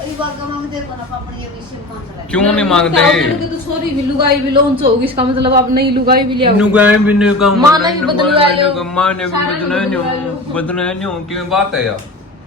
अरे बात का मांगते को ना अपने ये विषय मान रहा है। क्यों नहीं मांगते? तो सॉरी भी लुगाई भी लोन सो इसका मतलब आप नई लुगाई भी लिया। लुगाई भी नहीं कहूं, माँ ने भी बदलवा लो। माँ ने भी सारा भी बदलवा लो क्यों बात है यार।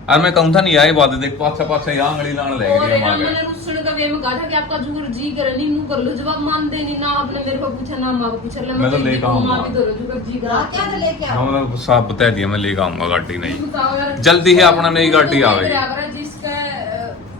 और मैं कहूं था नहीं आई बात देख पाछा पाछा यहाँ अंगड़ी लाने लग और गई है मां मैंने रुस्सण का वे में कहा था कि आपका जुगर जी करे नहीं नु कर लो। जब आप मानते नहीं ना, आपने मेरे को पूछा ना मां को पूछा ले मैं तो लेके आऊंगा। मां भी दो जुगर जी करा। क्या तो लेके आओ। हम सब बता दिया मैं लेके आऊंगा गाड़ी नहीं। बताओ यार, जल्दी ही अपना नई गाड़ी आवेगी। जिसका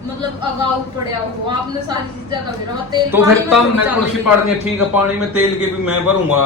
मतलब अगाऊ पड़या हो, आपने सारी चीजें का मेरा तेल तो फिर पानी में तब थोड़ी मैं कुर्सी डालेंगे। पाड़ दी ठीक है, पानी में तेल के भी मैं भरूंगा,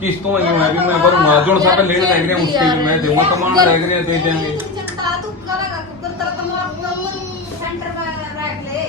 किस्तों आई मैं भी मैं भरूंगा, जो सा पे लेने लग रहे हैं उसके भी मैं दूंगा, कमान लग रहे हैं दे देंगे। चिंता तू करेगा कर तेरा तो सेंटर में रख ले।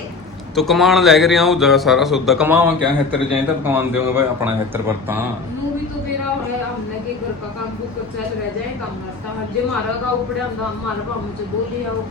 तो कमान लग रहे हैं उधर सारा सौदा कमावा क्या है तेरे जाए तब कमान देंगे भाई अपना है तेरे बरता। मूवी तो मेरा है, हमने के घर का काम बुक चल रह जाए काम करता है जे मारा का ऊपर हम हमारा पाम मुझे बोली आओ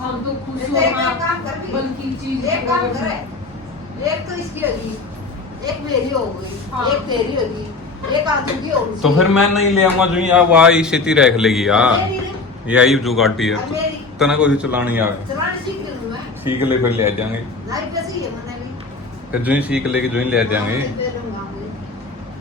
हम तो खुश हो एक काम कर भी। बल्कि चीज एक काम करे, एक तो इसकी होगी, एक मेरी हो गई, हाँ। एक तेरी होगी, एक आदमी की होगी। तो फिर मैं नहीं ले आऊंगा जो यहाँ वही खेती रख लेगी यार, मेरी रे, यही जो गाड़ी और है मेरी तना कोई चलानी आवे चलाने सीख लूं मैं। सीख ले फिर ले जाएंगे, लाइफ कैसी है मैंने भी। फिर जो ही सीख लेगी जो ही ले जाएंगे। फिर लूंगा मैं।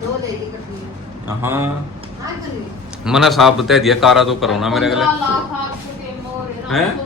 दो लेके कटनी है। हाँ हाँ तो नहीं। मना साहब बता दिया कारा तो करो ना मेरे 15 गले लाख आपके के मोर है हैं? ना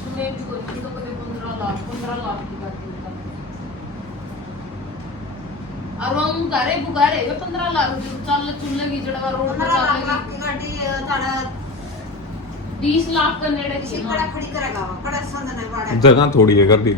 सुने भी कोई तो कभी 15 लाख की बात है। और हम घरे बुगारे वे 15 लाख जो चल चुल्ले की जड़वा रोड पर 15 लाख चलेगी की गाड़ी ताड़ा 20 लाख का नेड़े किसी की खड़ा खड़ी करेगा वो, खड़ा संद नहीं वाड़ा। जगह थोड़ी है गाड़ी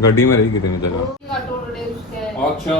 गाड़ी में रही कितनी जगह। का टोड़े उसके अच्छा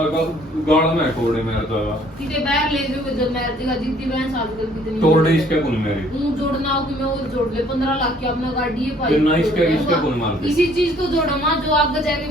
गाड़ में टोड़े मेरा जगह किते बाहर ले जो जब मैं जगह जितनी बहन साल कल कितनी टोड़े इसके कुल मेरी हूं जोड़ना हो कि मैं वो जोड़ ले 15 लाख की अपना गाड़ी है पाई कितना इसके कुल मार के? इसी चीज तो जोड़ा मां जो आगे जाके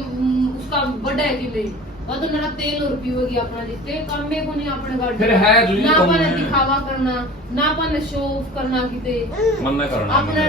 उसका बड़ा है कि नहीं वो तो मेरा तेल और पीओगी अपना जितने काम में को नहीं अपने गाड़ी फिर है जो ही ना कम अपन है। दिखावा करना ना अपन शो ऑफ करना किते मन न करना अपना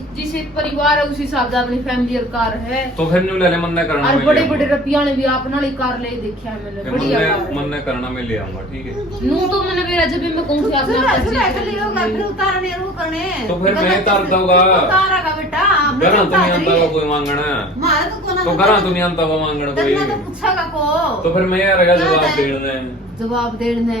जिसे परिवार है उस हिसाब से अपनी फैमिली और कार है तो फिर न्यू ले ले मन न करना और मैं बड़े ले बड़े आऊंगा। रुपया ने भी अपना ही कार ले देखा है मैंने फिर बढ़िया कार है। मन न करना मैं ले आऊंगा ठीक है। नू तो मैंने मेरा जब भी मैं कहूं कि फिर अपना ऐसे ऐसे ले होगा, फिर उतारने रू करने। तो फिर मैं उतार दूंगा। उतारेगा बेटा। मैं घरा तो नहीं उतार आता रही। वो कोई मांगना मारे तो कोना तो घरा तो नहीं आता वो मांगना कोई तन्ना तो पूछेगा को। तो फिर मैं यार जवाब क्या देना है। जवाब देने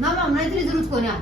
ना हमने इतनी जरूरत को ना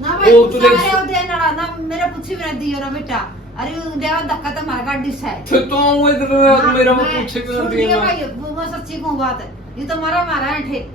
ना ओ, भाई तूने- सारे देना ना मेरे पूछी भी नहीं दियो ना बेटा। अरे देवा धक्का तो मार गाड़ी से है। तो तुम इधर मेरा मैं पूछे क्यों सुन दिया लिया भाई, वो सच्ची कहूं बात है। ये तो मारा है ठे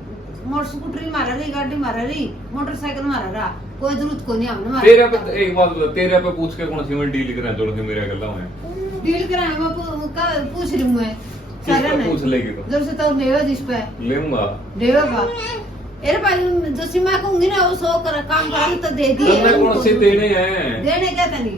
मोटर स्कूटरी मारा रही, गाड़ी मारा रही, मोटरसाइकिल मारा रहा, कोई जरूरत को नहीं हमने मारा। तेरे पे एक बात बता, तेरे पे पूछ के कौन सी मैं डील करें जोड़ के मेरे गला में डील कराए मैं पूछ रही हूं मैं सारे किसको ने पूछ लेगी तो जब से तो लेवा जिस पे लेऊंगा। देवेगा। अरे भाई जो सी मैं कहूंगी ना वो सो कर काम करा तो दे तो दिए। मैं कौन से देने हैं देने क्या तनी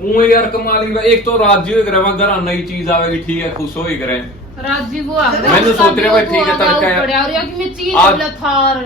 वो यार कमाल की एक तो राज्य करे घर नई चीज आवेगी ठीक है खुश हो ही करे। राजी वो आ गया मैंने सोच रहा भाई ठीक है तड़का है। पड़ा और या कि मैं चीज आज- बोला थार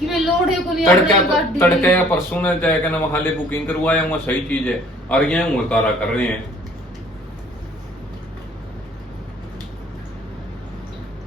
कि मैं लोड़े को नहीं तड़के या परसों ने जाके ना वहां ले बुकिंग करवाया हुआ सही चीज है और ये हुए कारा कर रहे हैं।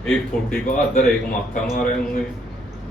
एक फोर्टी को अदर एक माथा मारे होंगे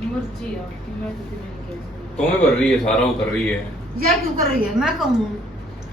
मर्जी आपकी मैं तो नहीं कहती। तुम्हें कर रही है सारा वो कर रही है। ये क्यों कर रही है मैं कहूं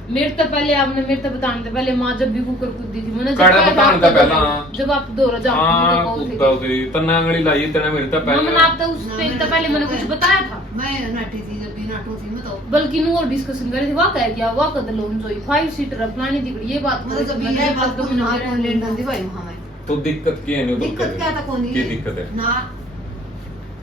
मेरे तो पहले आपने मेरे तो बताने से पहले माँ जब भी कुकर कूदी थी मैंने कड़ा बताने से पहला जब आप दो रजा हाँ कुत्ता उसे तना अंगड़ी लाई तना मेरे तो मैंने पहले आप तो उस पे तो पहले मैंने कुछ बताया था मैं नाटी थी जब भी नाटू थी मैं तो बल्कि नु और डिस्कशन करे थे वाह कह क्या वाह कद लोन जोई 5 सीटर प्लानी दिखड़ी ये बात मतलब जब मैंने ये बात तो ना कौन लेन दी भाई वहां में तो दिक्कत क्या है नहीं दिक्कत क्या था कोनी की दिक्कत है ना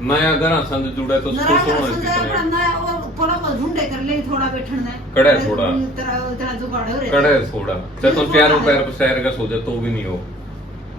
नया घर संग जुड़ा तो उसको नाराज सोना संजय कितने अपना और थोड़ा बहुत ढूंढे कर ले थोड़ा बैठना है कड़ा है थोड़ा। इतना जुगाड़ हो रे कड़े थोड़ा चाहे तो चारों पैर पर सैर का सो जा तो भी नहीं हो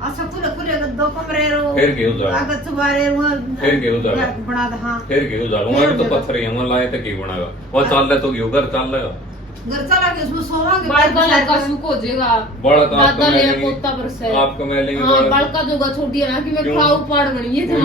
अच्छा पूरे पूरे दो कमरे रो फिर क्यों जा लागत तुम्हारे रो फिर क्यों जा बना दे हां फिर क्यों जा वहां तो पत्थर ही वहां लाए तो क्यों बनाएगा वो चल रहा तो क्यों घर चल लेगा घर चला के उसमें सोवांगे बड़का लड़का सुख हो जाएगा बड़ा का दादा ले पोता पर से आप कमा लेंगे हाँ बड़का जोगा छोटी है ना कि मैं क्यों? खाऊ पाड़ बनी है जे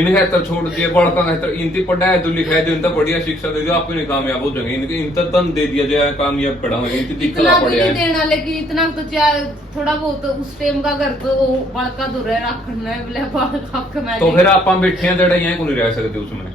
इनके तो छोड़ दिए बड़का है तो इनती पढ़ा है तो लिखा है इनता बढ़िया शिक्षा दे दियो आप नहीं कामयाब हो जाएंगे इनके इनता तन दे दिया जाए कामयाब करा है इनकी दिखला इतना भी पड़े नहीं है देना लेकिन इतना तो चाहे थोड़ा बहुत उस टाइम का घर तो वो बड़का तो रह रखना है बोले हक में तो फिर आप बैठे हैं जड़ा यहां को नहीं रह सकते उसमें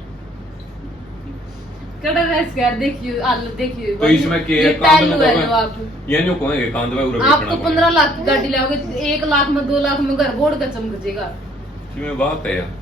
कड़ा रेस कर देखिए आल देखिए तो इसमें के ये कांद टैलू है जो आप ये न्यू कहेंगे कांद में उरे आपको 15 लाख की गाड़ी लाओगे 1 लाख में 2 लाख में घर बोर्ड का चमक जाएगा में बात है यार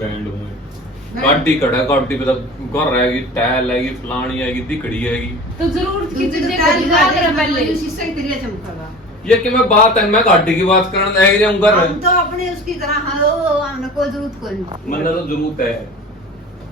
बैंड में गाड़ी कड़ा गाड़ी पे तो घर रहेगी टाइल आएगी फलानी आएगी दिकड़ी आएगी तो जरूर की किसी चीजें खरीदा खरीदा कर पहले शीशे की तरह चमकेगा ये कि मैं बात है मैं गाड़ी की बात करने लग जाऊं घर हम तो अपने उसकी तरह हाँ हमने कोई जरूरत कोई नहीं मैंने तो जरूरत है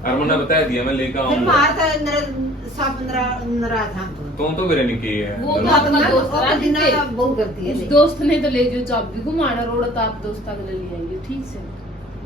और मैंने बता दिया मैं लेकर फिर आऊंगा मार था सब नाराज हम तो मेरे नहीं किए है वो जरूर। बात अपना दोस्त और रहा दिन जितने बहुत करती है उस ले। दोस्त ने तो ले जो चाबी घुमाना रोड तो आप दोस्त तक ले आएंगे ठीक से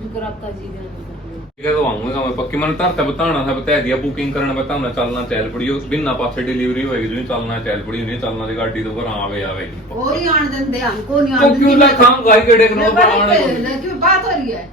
जुकर आपका जी ध्यान कर ठीक है तो आऊंगा मैं पक्की मैंने तरता बताना था बता दिया बुकिंग करना बताना चलना चल पड़ी उस बिना पासे डिलीवरी होएगी जो चलना चल पड़ी नहीं चलना दी गाड़ी तो घर आवे आवेगी और ही आन देंदे हमको नहीं तो आन क्यों ला काम गाय के डेक नो बनाने लेकिन बात हो रही है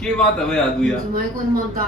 की बात है भाई आदू यार मैं कौन मानता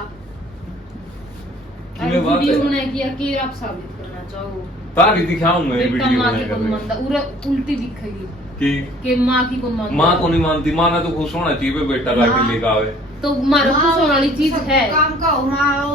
की बात वीडियो है बनाया कि अकेले आप साबित करना चाहो तारी दिखाऊं मैं बेटा वीडियो माँ बना की कौन कर मानता उरा उल्टी दिखेगी कि कि माँ की कौन मानता मां को नहीं मानती मां ने तो खुश होना चाहिए बेटा गाड़ी लेकर आवे तो मारो खुश होने वाली चीज है काम का वो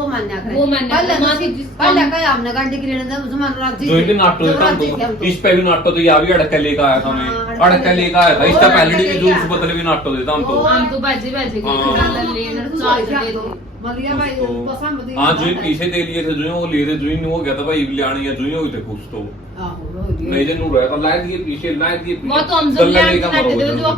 मान्य करे वो मान्य करे। माँ की जिस पहले काम- कहा हमने गाड़ी के लिए जुमान राजी जो भी नाटो देता हूं तो इस पे भी नाटो तो या भी अड़के लेकर आया था मैं हाँ, अड़के लेकर आया था इससे और पहले अड़के की लेके जूस बदले भी नाटो देता हूं तो हम तो बाजे बाजे हाँ। गए लेना चार्ज दे दो मलिया भाई पसंद हाँ जो ही पीछे दे लिए थे जो ही वो ले रहे जो ही हो गया था भाई लियानी है जो ही हो थे कुछ तो नहीं जन रहा था लाए दिए पीछे लाए दिए वो तो हम जब ले जो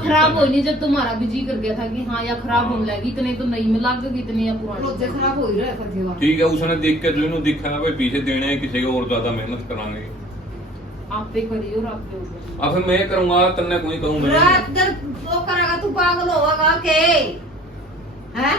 खराब हो नहीं जब तुम्हारा भी जी कर गया था कि हाँ या खराब होने लगी इतने तो नहीं में लागेगी इतने या पुरानी खराब हो ही रहा है ठीक है उसने देख के जो इन्हों दिखा है भाई पीछे देने हैं किसी को और ज्यादा मेहनत कराएंगे आप पे करिए और आप पे ऊपर अब फिर मैं करूंगा तन्ने कोई कहूं मैं रात दिन वो करेगा तू पागल होगा के हैं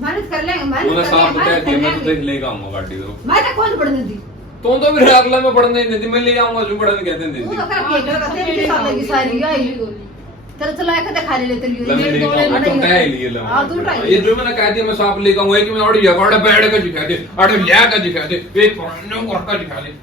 मेहनत कर लेंगे मैंने मेहनत साफ बता कर दिया मैं तो लेंगे देख लेगा आऊंगा गाड़ी तो मैं तो कौन पढ़ने दी तो फिर अगला में पढ़ने नहीं दी मैं ले आऊंगा जो पढ़ने कहते हैं वो दीदी तो कर के कर तेरे के साथ लगी सारी आई चल चला के दिखा ले लेते लियो लम्बे लेके आऊंगा तो तय लिए हां तू लूंगा ट्राई ये जो मैंने कह दिया मैं साफ लेकर आऊंगा कि मैं और ये गाड़ी बैठ के दिखा दे अरे ले का दिखा दे एक पुराने को का दिखा दे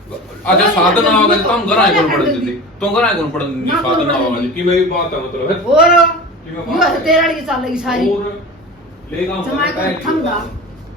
अच्छा साधन आवागा तो हम घर आए कौन पढ़ने दी तो घर आए कौन पढ़ने दी साधन आवागा कि मैं भी बात है मतलब है और कि मैं यो बात तेरा की चल लगी सारी और लेगा हूं जमाई को थमदा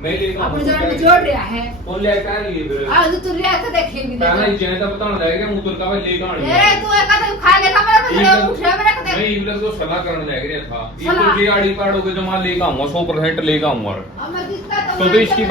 मैं लेगा अपन जान में जोड़ रहा है कौन ले का लिए फिर आज तू रिया के देखेगी पहला ही चाहे तो बताना लगेगा मुंह तो का भाई लेगा आनी ए तू एक आदमी खा लेगा मेरा मैं उठे मेरा के नहीं इवले तो सलाह करने लग रहा था ये सलाह? तो जी आड़ी पाड़ोगे जो मान लेगा आऊंगा 100% लेगा आऊंगा अब मैं किसका तो इसकी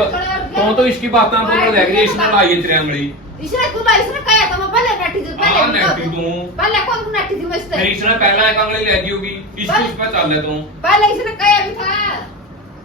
तो इसकी बात ना पता लग रही है इसने लाई त्रियांगली इसने तू भाई इसने कहा था मैं पहले बैठी थी हां नेटी तू पहले कौन बैठी थी मैं फिर इसने पहला एक अंगली ले दी होगी इसकी इस पे चल ले तू पहले इसने कहा भी था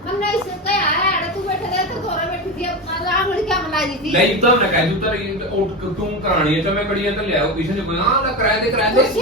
हमने इसे कहा है अरे तू बैठे रहे तो थोड़ा बैठी थी अब आंगली क्या मना दी थी नहीं तो मैं कह दूं तर उठ क्यों करानी है तो मैं बढ़िया तो ले आओ इसने कोई हां ना कराए दे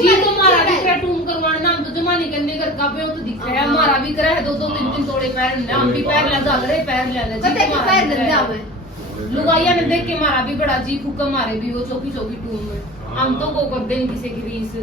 ये तो हमारा भी क्या टूम करवाना हम तो जमा नहीं करने कर का पे तो दिख रहा है हमारा भी करा है 2-2 3-3 तोड़े पैर ने हम भी पैर ले डाल रहे पैर ले ले पता है पैर दे दिया हमें लुगाइया ने देख के हमारा भी बड़ा जी फूका मारे भी वो चौकी चौकी टूम में हम तो को कर दें किसी की रीस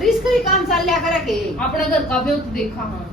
रिस्क ही काम चल लिया करे के अपने घर का भी तो देखा हां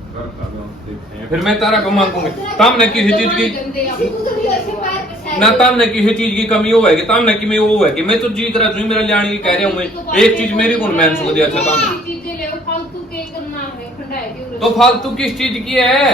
फिर मैं तारा को मांगूंगी तब न किसी चीज की इसी को तो भी ऐसे पैर पे से ना तब न किसी चीज की कमी होएगी तब न कि मैं वो है कि मैं तो जी करा जो मेरा लाने की कह रहा हूं मैं एक चीज मेरी को मैं सो दिया अच्छा काम चीजें ले फालतू के करना है खंडाए के तो फालतू किस चीज की है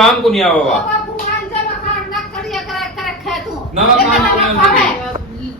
काम को नहीं आवा बाबू मान जा मकान ना करिया कर रखा है तू ना काम को नहीं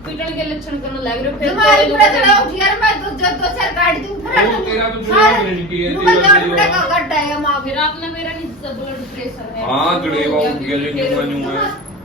पिटन के लक्षण करने लग रहे फिर तुम्हारी पूरा चला उठिया मैं दो चार गाड़ी दी उठा वो तेरा तो जुड़ा नहीं की है पूरा का गड्ढा है मां फिर आपने मेरा नहीं ब्लड प्रेशर है हां जुड़ेगा हो गया जो न्यू है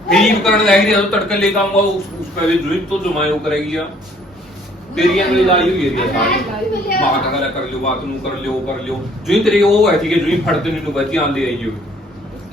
टीम करने लग रही है तो तड़का लेकर आऊंगा उस पे भी जुई तो जुमायो करेगी यार ਤੇਰੀਆਂ ਵਾਲੀ ਲਾਈ ਹੋਈ ਹੈ ਸਾਰੀ ਬਾਤ ਕਰ ਲਿਓ ਬਾਤ ਨੂੰ ਕਰ ਲਿਓ ਜੁਈ ਤੇਰੀ ਉਹ ਹੈ ਕਿ ਜੁਈ ਫੜਦੇ ਨੂੰ ਬਤੀ ਆਂਦੇ ਆਈ ਹੋ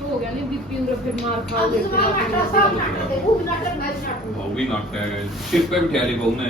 ਹੋ ਗਿਆ ਨਹੀਂ ਬੀਪੀ ਉਰੇ ਫਿਰ ਮਾਰ ਖਾਓਗੇ ਉਹ ਵੀ ਨਾਟ ਹੈ ਸਿਰ पे बिठा ली बहू ने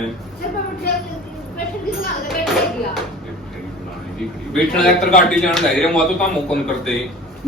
बैठने का तरगाटी जान लग रहा तो काम कौन करते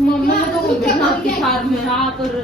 मम्मा ने तो बैठना की सार में हां पर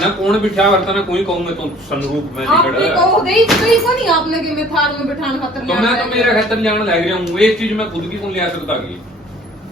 ना कौन बिठा करता ना कोई कहूं मैं तो सनरूप में आपने निकल कहो गई कोई को नहीं आपने कि मैं थार में बिठाने खातर तो मैं तो मेरा खातर जान लग रहा हूं एक चीज मैं खुद की कौन ले सकता की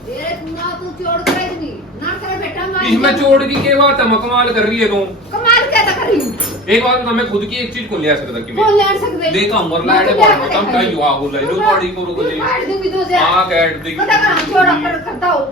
तेरे ना तू छोड़ कर नहीं ना करे बेटा मैं इसमें चोड़ की क्या बात है कमाल कर रही है तू कमाल क्या था करी एक बात तो मैं खुद की एक चीज को ले सकता कि कौन ले सकते देखा मर लाड़े बार तम का युवा हो ले लो बॉडी को को ले काट दूंगी तो से हां कैट दी पता कर छोड़ कर करता हूं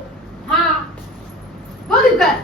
हां बोल कर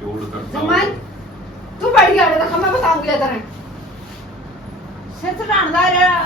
चोड़ करता जमाई तू बड़ी गाड़ी का मैं बताऊंगी तेरे से चढ़ांदा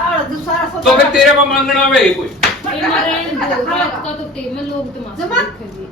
और दूसरा सो तो फिर तेरे में मांगना वे कोई रात का तो टेबल लोग जमा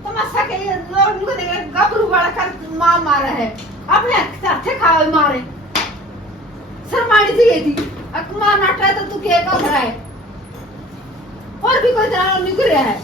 तमाशा के लिए लोग को देखे गबरू वाला कर मार मारा है अपने हाथे खावे मारे शर्माड़ी थी ये थी अकमा नाटा है तो तू क्या कर रहा है और भी कोई तरह निकल रहा है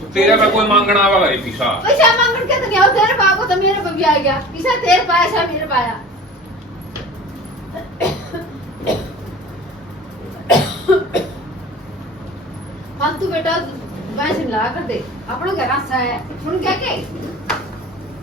तो तेरा पे कोई मांगना आवा गई पीछा पैसा मांगन के तो क्या हो तेरे पास को तो मेरे पे भी आ गया पैसा तेरे पास है मेरे पाया फालतू बेटा वैसे ला कर दे अपना घर आसा है सुन क्या के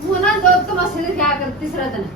वो ना दो तमाशे दिखा कर तीसरा दिन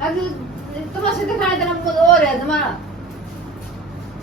अगर तमाशे दिखाए दिन हमको और है तुम्हारा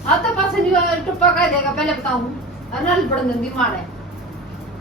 आता पास नहीं टुप्पा कह देगा पहले बताऊं अनल बड़नंदी मारे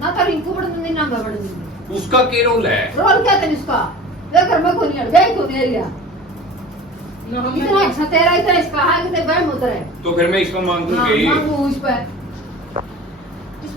ना तो रिंकू बड़नंदी ना मैं बड़नंदी उसका क्या रोल है रोल क्या था इसका वे घर में कोई नहीं गई को दे लिया इतना अच्छा तेरा इतना इसका है कि ते बहम उतर है तो फिर मैं इसको मांगूंगी मांगू इस पर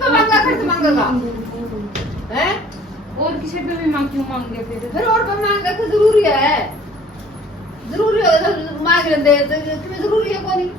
मांगा खर्च मांगेगा हैं और किसी पे भी मांग क्यों मांगे फिर और पे मांगा तो जरूरी है तो मांग लेते तुम्हें जरूरी है कोनी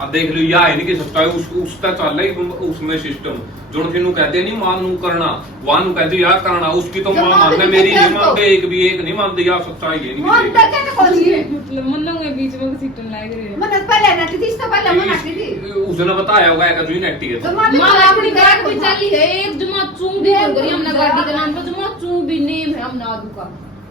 अब देख लो या है नहीं कि सकता है उसका चल रहा है उसमें सिस्टम जो तेनू कहते नहीं मां नू करना वां नू कहते यार करना उसकी तो मां मानना मेरी नहीं मानते एक भी एक नहीं मानते यार सच्चाई है नहीं मानता क्या तो कोनी है मतलब मन में बीच में सिस्टम लग रहे हैं मन पहले नटी थी इससे पहले मन नटी थी उसने बताया होगा कि जुई नेटी है तो मां अपनी गाड़ी भी चली है एक जुमा चूं भी फोन करी हमने गाड़ी का नाम पर जुमा चूं भी नेम है हम ना दुका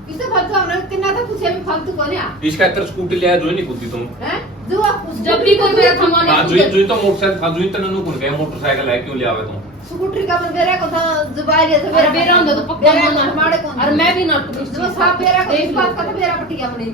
इससे फालतू हमने कितना था कुछ भी फालतू कोनी आ इसका इतना स्कूटी ले जो नहीं खुद तुम हैं जो जब भी कोई मेरा थमाने हां जुई तो मोटरसाइकिल हां जुई तो ननु कौन गया मोटरसाइकिल है क्यों ले आवे तुम स्कूटर का मन मेरा को था जुबान है तो और मेरा होता तो पक्का माना हमारे कौन और मैं भी ना तो जो साहब मेरा को इस बात का तो मेरा पट गया मने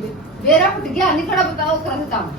मेरा पट गया नहीं खड़ा बताओ कर देता हूं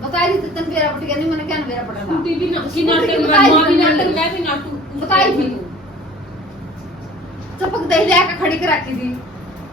बताई नहीं तन मेरा पट गया नहीं मैंने क्या मेरा पटा था टीवी ना की नाटक मां भी नाटक मैं भी नाटक बताई थी चपक दही लेके खड़ी कर रखी थी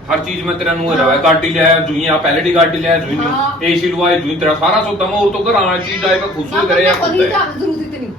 हर चीज में तेरा नु रहा है गाड़ी ले आया जुई आप पहले दी गाड़ी ले आया जुई नहीं एसी लवाई जुई तेरा सारा सौदा में और तो घर आना चीज आएगा खुश हो करे या खुद है जरूरत इतनी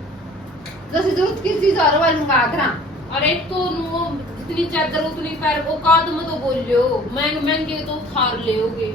जैसे जरूरत की चीज और वाली मंगा करा और एक तो नो जितनी चादर उतनी पैर वो काद में तो बोल लियो महंगे तो थार लेओगे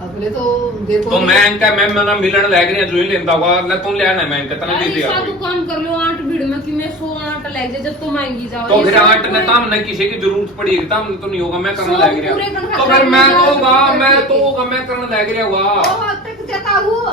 अगले तो देखो तो मैं इनका मैं मना मिलन लग रही है जुई लेंदा होगा ले तुम ले आना मैं इनका तना दे दिया ऐसा दुकान कर लो आठ भीड़ में कि मैं 100 आट ले जाए जब तो महंगी जाओ तो फिर आट ने ताम ने किसी की जरूरत पड़ेगी ताम तो नहीं होगा मैं करने लग रहा तो फिर मैं तो होगा मैं करने लग रहा हुआ ओ तक देता हूं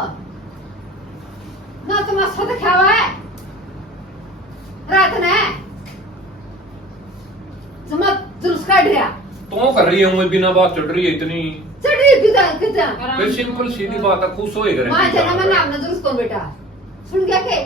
ना तुम अच्छा दिखावा है रात ने तुम जुलूस काट रहा तो कर रही हूं मैं बिना बात चढ़ रही है इतनी चढ़ी किदा फिर सिंपल सीधी बात है खुश होए करे मां जना मैं नाम ना जुलूस को बेटा सुन गया के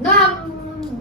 ना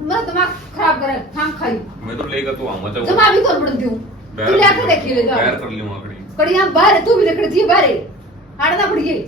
मैं दिमाग खराब करे खाम खाई मैं तो लेकर तो आऊंगा जब जमा भी कौन पड़ती हूं तू लेकर देखी ले जा पैर कर लियो आखड़ी कड़ियां बाहर तू भी देखड़ी थी बाहर आड़ना पड़ गई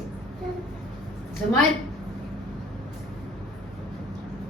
जमाए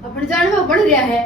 अपने जान में बढ़ रहा है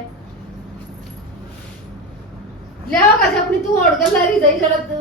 ले आओ कैसे अपनी तू और गल्ला रही सही गलत तो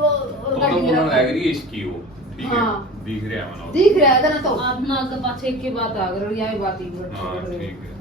बोलने लग रही है इसकी वो ठीक है हाँ। दिख रहा है मनो दिख रहा है ना तो आप ना के पाछे एक की बात आ गई यही बात ही हां बढ़ रही ठीक है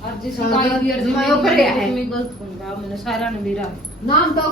और जिस काई भी अर्जी मैं वो कर रहा है मैं गलत कहूंगा मैंने सारा ने मेरा नाम तो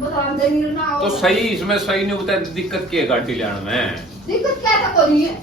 बता देंगे ना तो सही इसमें सही नहीं होता है दिक्कत क्या है गाड़ी ले आने में दिक्कत क्या था कोई है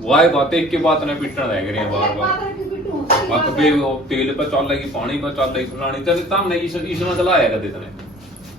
वाई बात एक के बात ने पिटना लग रही है बार एक बार बात है कि बिटू बात बे तेल पे चल लगी पानी पे चल लगी फलानी तेरे सामने इसमें गलाया कदे तने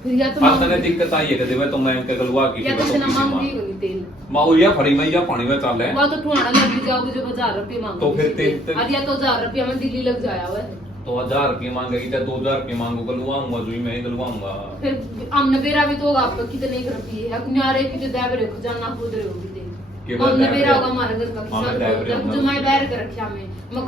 फिर या तो बात ने दिक्कत आई है कदे मैं तो मैं इनके गलवा की या तो ना मांगी होगी तेल माहौलिया फड़ी में या पानी में चल है वहाँ तो ठुआना लग भी जाओगे जो 1000 रुपये मांगो तो फिर ते- आज या तो 1000 रुपया में दिल्ली लग जाया हुआ है तो 1000 रुपये मांगेगी चाहे 2000 रुपये मांगो गलवाऊंगा जो ही मैं ही गलवाऊंगा फिर हमने बेरा भी तो आप कितने कर रखी है न्यारे की जो दाब रखो जानना खुद रहे होगी के देख बाद हमने दाब बेरा रहे होगा हो? हमारे घर का हाँ, मैं दाब रहे किसान होगा। जो मैं बैर कर रखा मैं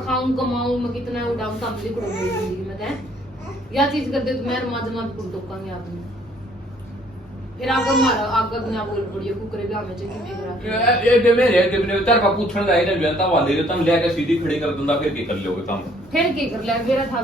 खाऊं कमाऊं मैं कितना उठाऊं तब भी करो मेरी जिंदगी में तय या चीज कर दे तो मैं रमा जमा भी कर दोकांगे आदमी फिर आगे मारा आगे दुनिया बोल पड़ी कुकरे भी हमें चाहिए मैं करा ये दे मेरे ते मेरे तार का पूछण दा है जनता वाले ने तुम लेके सीधी खड़ी कर दंदा फिर की कर लोगे काम फिर की कर ले मेरा था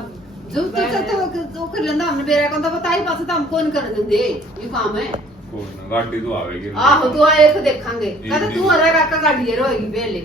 जो तो कर लेंदा हमने बेरा को तो बता ही पास तो हम कौन कर देंगे ये काम है कोई ना गाड़ी तो आवेगी आहो तो आए एक देखांगे कहते तू अरे काका गाड़ी रहेगी पहले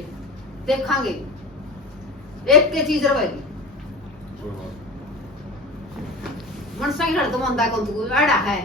देखांगे एक के चीज रहेगी मनसा की हड़ तो मंदा कौन तू आड़ा है